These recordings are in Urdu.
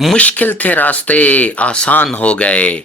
مشکل تھے راستے آسان ہو گئے،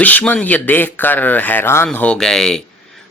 دشمن یہ دیکھ کر حیران ہو گئے،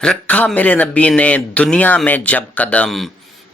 رکھا میرے نبی نے دنیا میں جب قدم،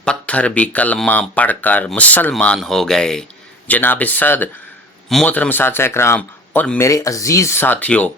پتھر بھی کلمہ پڑھ کر مسلمان ہو گئے۔ جناب صدر، محترم اساتذہ کرام اور میرے عزیز ساتھیوں،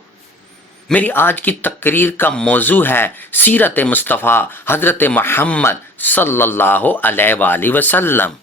میری آج کی تقریر کا موضوع ہے سیرت مصطفیٰ حضرت محمد صلی اللہ علیہ وآلہ وسلم۔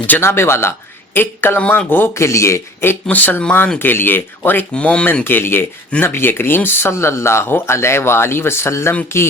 جناب والا، ایک کلمہ گو کے لیے، ایک مسلمان کے لیے اور ایک مومن کے لیے نبی کریم صلی اللہ علیہ وآلہ وسلم کی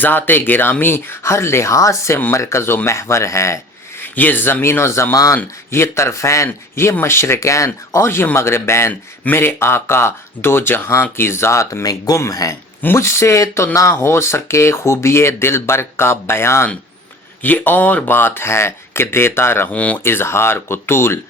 ذات گرامی ہر لحاظ سے مرکز و محور ہے۔ یہ زمین و زمان، یہ طرفین، یہ مشرقین اور یہ مغربین میرے آقا دو جہاں کی ذات میں گم ہیں۔ مجھ سے تو نہ ہو سکے خوبی دلبر کا بیان، یہ اور بات ہے کہ دیتا رہوں اظہار کو طول۔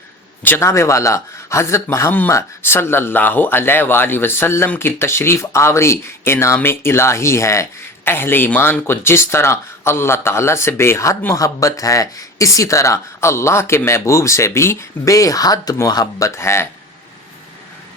جناب والا، حضرت محمد صلی اللہ علیہ وآلہ وسلم کی تشریف آوری انعام الہی ہے۔ اہل ایمان کو جس طرح اللہ تعالیٰ سے بے حد محبت ہے، اسی طرح اللہ کے محبوب سے بھی بے حد محبت ہے۔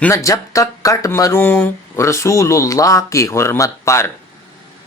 نہ جب تک کٹ مروں رسول اللہ کی حرمت پر،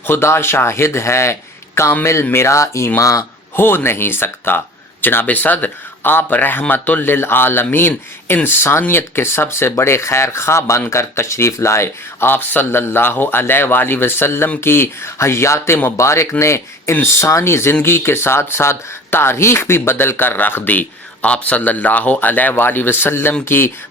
خدا شاہد ہے کامل میرا ایمان ہو نہیں سکتا۔ جناب صدر، آپ رحمت للعالمین انسانیت کے سب سے بڑے خیر خواہ بن کر تشریف لائے۔ آپ صلی اللہ علیہ وآلہ وسلم کی حیات مبارک نے انسانی زندگی کے ساتھ ساتھ تاریخ بھی بدل کر رکھ دی۔ آپ صلی اللہ علیہ وآلہ وسلم کی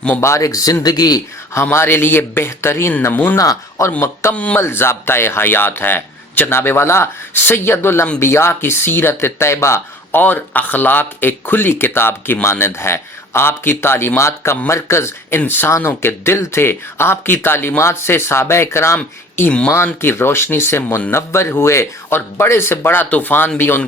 مبارک زندگی ہمارے لیے بہترین نمونہ اور مکمل ضابطۂ حیات ہے۔ جناب والا، سید الانبیاء کی سیرت طیبہ اور اخلاق ایک کھلی کتاب کی مانند ہے۔ آپ کی تعلیمات کا مرکز انسانوں کے دل تھے۔ آپ کی تعلیمات سے صحابہ کرام ایمان کی روشنی سے منور ہوئے اور بڑے سے بڑا طوفان بھی ان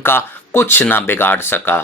کا کچھ نہ بگاڑ سکا۔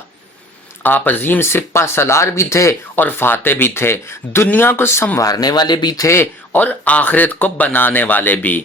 آپ عظیم سپہ سالار بھی تھے اور فاتح بھی تھے، دنیا کو سنوارنے والے بھی تھے اور آخرت کو بنانے والے بھی۔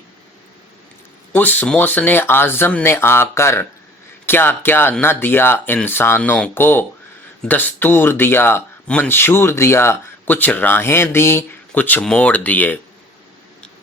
اس محسن اعظم نے آ کر کیا کیا نہ دیا انسانوں کو، دستور دیا، منشور دیا، کچھ راہیں دی، کچھ موڑ دیے۔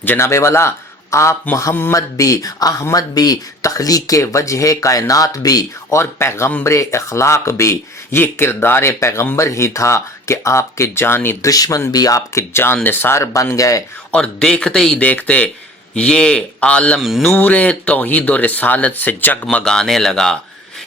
جناب والا، آپ محمد بھی، احمد بھی، تخلیق وجہ کائنات بھی اور پیغمبر اخلاق بھی۔ یہ کردار پیغمبر ہی تھا کہ آپ کے جانی دشمن بھی آپ کے جان نثار بن گئے، اور دیکھتے ہی دیکھتے یہ عالم نور توحید و رسالت سے جگمگانے لگا۔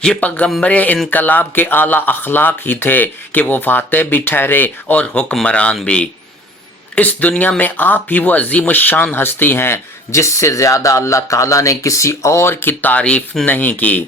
یہ پیغمبر انقلاب کے اعلیٰ اخلاق ہی تھے کہ وہ فاتح بھی ٹھہرے اور حکمران بھی۔ اس دنیا میں آپ ہی وہ عظیم الشان ہستی ہیں جس سے زیادہ اللہ تعالیٰ نے کسی اور کی تعریف نہیں کی۔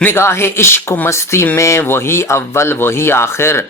نگاہ عشق و مستی میں وہی اول وہی آخر،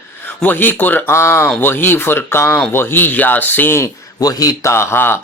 وہی قرآن وہی فرقان وہی یاسین وہی طٰہٰ۔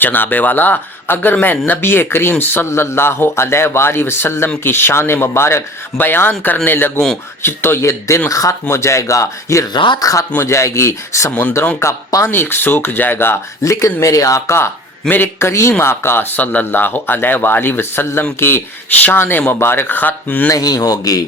جناب والا، اگر میں نبی کریم صلی اللہ علیہ وآلہ وسلم کی شان مبارک بیان کرنے لگوں تو یہ دن ختم ہو جائے گا، یہ رات ختم ہو جائے گی، سمندروں کا پانی سوکھ جائے گا، لیکن میرے آقا، میرے کریم آقا صلی اللہ علیہ وآلہ وسلم کی شان مبارک ختم نہیں ہوگی۔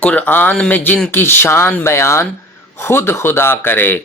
قرآن میں جن کی شان بیان خود خدا کرے،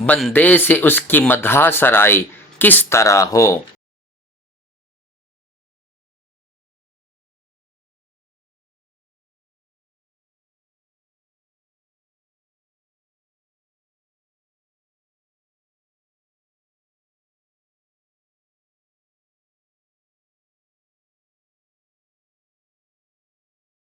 بندے سے اس کی مدح سرائی کس طرح ہو۔